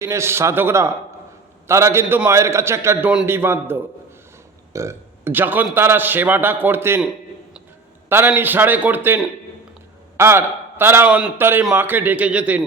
দিনের সাধকরা তারা কিন্তু মায়ের কাছে একটা ডন্ডি বাঁধত। যখন তারা সেবাটা করতেন, তারা নিঃসাড়ে করতেন, আর তারা অন্তরে মাকে ডেকে যেতেন।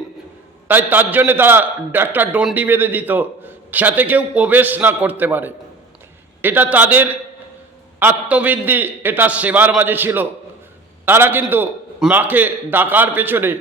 তাই তার জন্যে তারা একটা ডন্ডি বেঁধে দিত, যাতে কেউ প্রবেশ না করতে পারে। এটা তাদের আত্মবৃদ্ধি, এটা সেবার মাঝে ছিল। তারা কিন্তু মাকে ডাকার পেছনে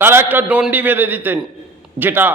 তারা একটা ডন্ডি বেঁধে দিতেন, যেটা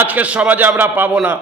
আজকের সমাজে আমরা পাবো না।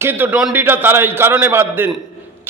কিন্তু ডন্ডিটা তারা এই কারণে বাঁধতেন,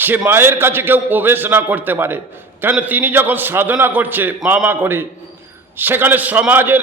সে মায়ের কাছে কেউ প্রবেশ না করতে পারে। কেন, তিনি যখন সাধনা করছে মা করে, সেখানে সমাজের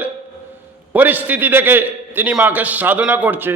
পরিস্থিতি দেখে তিনি মাকে সাধনা করছে,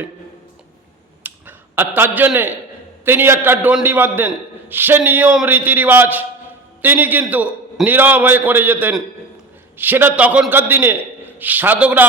আর তার জন্যে তিনি একটা ডন্ডি বাঁধতেন। সে নিয়ম রীতিরিবাজ তিনি কিন্তু নীরব হয়ে করে যেতেন। সেটা তখনকার দিনে সাধকরা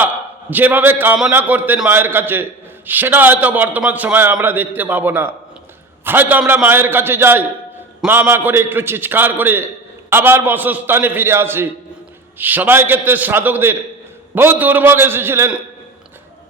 যেভাবে কামনা করতেন মায়ের কাছে, সেটা হয়তো বর্তমান সময়ে আমরা দেখতে পাবো না। হয়তো আমরা মায়ের কাছে যাই, মা করে একটু চিৎকার করে আবার বসস্থানে ফিরে আসি। সবাই ক্ষেত্রে সাধকদের বহু দুর্ভোগ এসেছিলেন,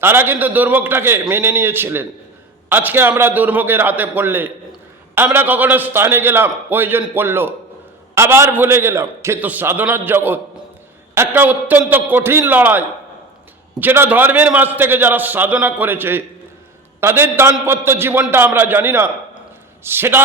তারা কিন্তু দুর্ভোগটাকে মেনে নিয়েছিলেন। আজকে আমরা দুর্ভোগের হাতে পড়লে, আমরা কখনো স্থানে গেলাম, প্রয়োজন পড়ল, আবার ভুলে গেলাম। কিন্তু সাধনার জগৎ একটা অত্যন্ত কঠিন লড়াই, যেটা ধর্মের মাঝ থেকে যারা সাধনা করেছে তাদের দানপত্য জীবনটা আমরা জানি না। সেটা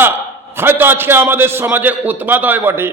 হয়তো আজকে আমাদের সমাজে উৎপাত হয় বটে,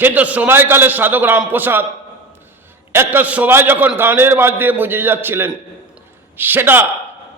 কিন্তু সময়কালে সাধক রামপ্রসাদ একটা সবাই যখন গানের মাঝ দিয়ে বুঝে যাচ্ছিলেন, সেটা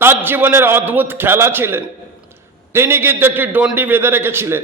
তার জীবনের অদ্ভুত খেলা ছিলেন। তিনি কিন্তু একটি ডন্ডি বেঁধে রেখেছিলেন।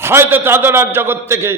হয়তো সাধনার জগৎ থেকে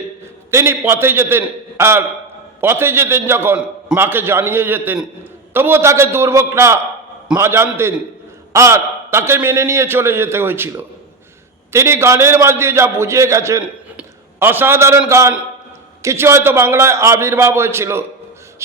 তিনি পথে যেতেন, আর পথে যেতেন যখন মাকে জানিয়ে যেতেন, তবুও তাকে দুর্ভোগটা মা জানতেন, আর তাকে মেনে নিয়ে চলে যেতে হয়েছিল। তিনি গানের মাঝ দিয়ে যা বুঝিয়ে গেছেন, অসাধারণ গান, কিছু হয়তো বাংলায় আবির্ভাব হয়েছিল,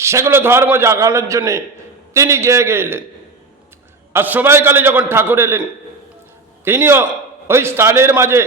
সেগুলো ধর্ম জাগানোর জন্যে তিনি গেয়ে গেলেন। আর সময়কালে যখন ঠাকুর এলেন, তিনিও ওই স্থানের মাঝে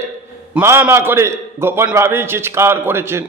মা করে গোপনভাবেই চিৎকার করেছেন।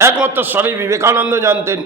একমাত্র স্বামী বিবেকানন্দ জানতেন,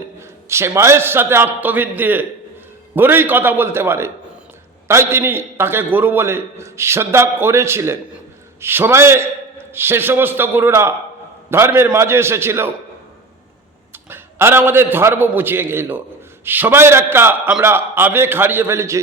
সে মায়ের সাথে আত্মভিদ দিয়ে গুরুই কথা বলতে পারে। তাই তিনি তাকে গুরু বলে শ্রদ্ধা করেছিলেন। সময়ে সে সমস্ত গুরুরা ধর্মের মাঝে এসেছিল, আর আমাদের ধর্ম বুঝিয়ে গেল। সবাইয়ের একটা আমরা আবেগ হারিয়ে ফেলেছি,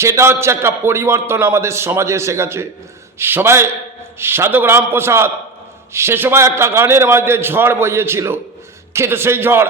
সেটা হচ্ছে একটা পরিবর্তন আমাদের সমাজে এসে গেছে। সবাই সাধক রামপ্রসাদ সে সময় একটা গানের মাঝে ঝড় বইয়েছিল, কিন্তু সেই ঝড়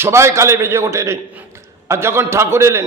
সময়কালে বেজে ওঠেনি। আর যখন ঠাকুর এলেন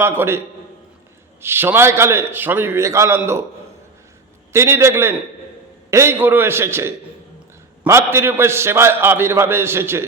মা করে, সময়কালে স্বামী বিবেকানন্দ তিনি দেখলেন এই গুরু এসেছে, মাতৃরূপের সেবায় আবির্ভাবে এসেছে।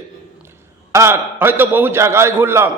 আর হয়তো বহু জায়গায় ঘুরলাম,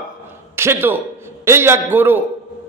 কিন্তু এই এক গুরু,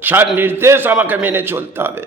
যার নির্দেশ আমাকে মেনে চলতে হবে।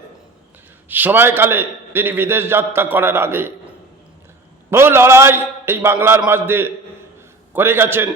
সময়কালে তিনি বিদেশ যাত্রা করার আগে বহু লড়াই এই বাংলার মাঝ দিয়ে করে গেছেন।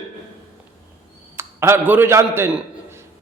আর গুরু জানতেন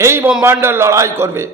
এই ব্রহ্মাণ্ড লড়াই করবে।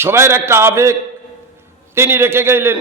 সবাইয়ের একটা আবেগ তিনি রেখে গেলেন,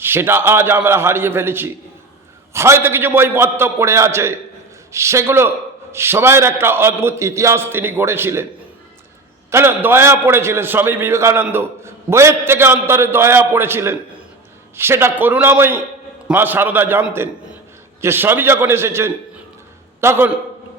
সেটা আজ আমরা হারিয়ে ফেলেছি। হয়তো কিছু বইপত্র পড়ে আছে, সেগুলো সবাইয়ের একটা অদ্ভুত ইতিহাস তিনি গড়েছিলেন। কেন, দয়া পড়েছিলেন স্বামী বিবেকানন্দ, বইয়ের থেকে অন্তরে দয়া পড়েছিলেন। সেটা করুণাময়ী মা শারদা জানতেন যে সবই যখন এসেছেন, তখন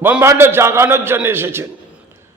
ব্রহ্মাণ্ড জাগানোর জন্য এসেছেন।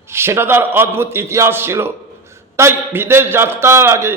সেটা তার অদ্ভুত ইতিহাস ছিল। তাই বিদেশ যাত্রার আগে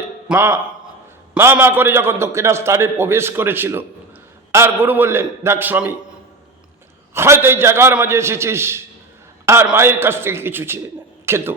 মা করে যখন দক্ষিণাস্থানে প্রবেশ করেছিল, আর গুরু বললেন, দেখ স্বামী, হয়তো এই জায়গার মাঝে এসেছিস আর মায়ের কাছ থেকে কিছু ছিলেন, কিন্তু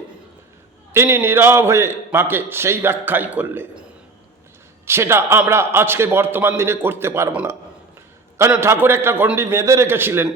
তিনি নীরব হয়ে মাকে সেই ব্যাখ্যাই করলেন। সেটা আমরা আজকে বর্তমান দিনে করতে পারবো না, কারণ ঠাকুর একটা গণ্ডি বেঁধে রেখেছিলেন।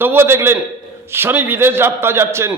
তবুও দেখলেন স্বামী বিদেশ যাত্রা যাচ্ছেন,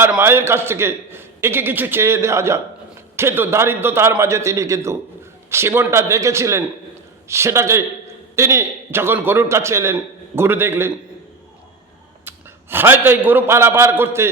আর মায়ের কাছ থেকে একে কিছু চেয়ে দেওয়া যাক। কিন্তু দারিদ্রতার মাঝে তিনি কিন্তু জীবনটা দেখেছিলেন। সেটাকে তিনি যখন গুরুর কাছে এলেন, গুরু দেখলেন হয়তো এই গুরু পারাপার করতে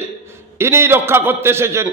ইনিই রক্ষা করতে এসেছেন।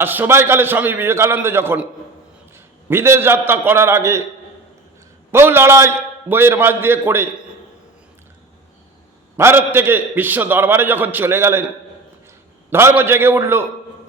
আর সময়কালে স্বামী বিবেকানন্দ যখন বিদেশ যাত্রা করার আগে বহু লড়াই বইয়ের মাঝ দিয়ে করে ভারত থেকে বিশ্ব দরবারে যখন চলে গেলেন, ধর্ম জেগে উঠল।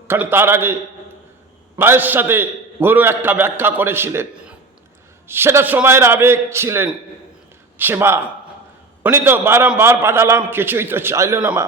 কারণ তার আগে মায়ের সাথে গুরু একটা ব্যাখ্যা করেছিলেন, সেটা সময়ের আবেগ ছিলেন। সে মা, উনি তো বারংবার পাঠালাম, কিছুই তো চাইল না মা,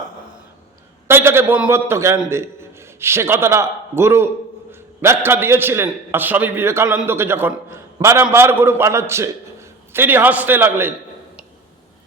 তাই তাকে ব্রহ্মত্ব জ্ঞান দে। সে কথাটা গুরু ব্যাখ্যা দিয়েছিলেন। আর স্বামী বিবেকানন্দকে যখন বারংবার গুরু পাঠাচ্ছে, তিনি হাসতে লাগলেন।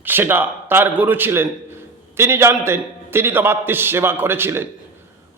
সেটা তার গুরু ছিলেন, তিনি জানতেন তিনি তো মাতৃ সেবা করেছিলেন,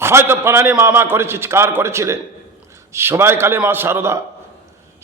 হয়তো প্রাণে মা করেছে, কার করেছিলেন। সবাই কালে মা সারদা,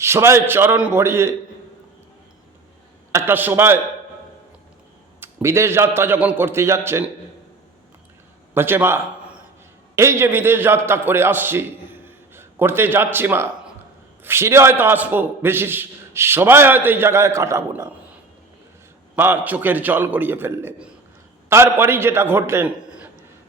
সবাই চরণ ভরিয়ে একটা সবাই বিদেশ যাত্রা যখন করতে যাচ্ছেন, বলছে মা, এই যে বিদেশ যাত্রা করতে যাচ্ছি মা, ফিরে হয়তো আসবো, বেশি সবাই হয়তো এই জায়গায় কাটাবো না। মা চোখের জল গড়িয়ে ফেললেন। তারপরেই যেটা ঘটলেন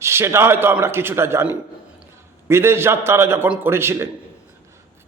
সেটা হয়তো আমরা কিছুটা জানি। বিদেশ যাত্রারা যখন করেছিলেন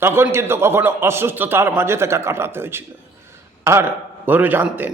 তখন কিন্তু কখনো অসুস্থতার মাঝে থেকে কাটাতে হয়েছিল। আর গুরু জানতেন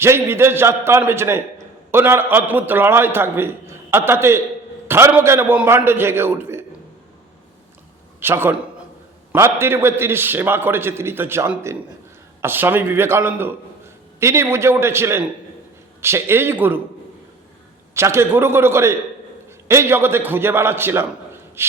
যেই বিদেশ যাত্রার পেছনে ওনার অদ্ভুত লড়াই থাকবে, আর তাতে ধর্মজ্ঞান ব্রহ্মাণ্ড জেগে উঠবে। যখন মাতৃরূপে তিনি সেবা করেছে তিনি তো জানতেন। আর স্বামী বিবেকানন্দ তিনি বুঝে উঠেছিলেন সে এই গুরু, যাকে গুরু গুরু করে এই জগতে খুঁজে বেড়াচ্ছিলাম,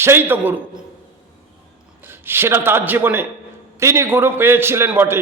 সেই তো গুরু। সেটা তার জীবনে তিনি গুরু পেয়েছিলেন বটে,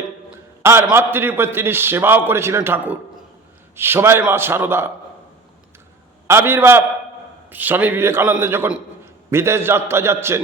আর মাতৃরূপে তিনি সেবাও করেছিলেন ঠাকুর। সবাই মা সারদা আবির্ভাব। স্বামী বিবেকানন্দ যখন বিদেশ যাত্রা যাচ্ছেন,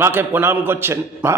মাকে প্রণাম করছেন। মা,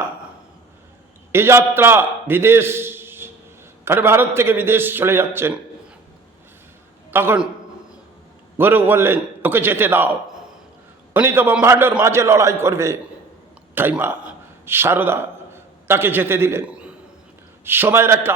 এই যাত্রা বিদেশ, কারণ ভারত থেকে বিদেশ চলে যাচ্ছেন। তখন গুরু বললেন ওকে যেতে দাও, উনি তো ব্রহ্মাণ্ডের মাঝে লড়াই করবে। তাই মা সারদা তাকে যেতে দিলেন। সময়ের একটা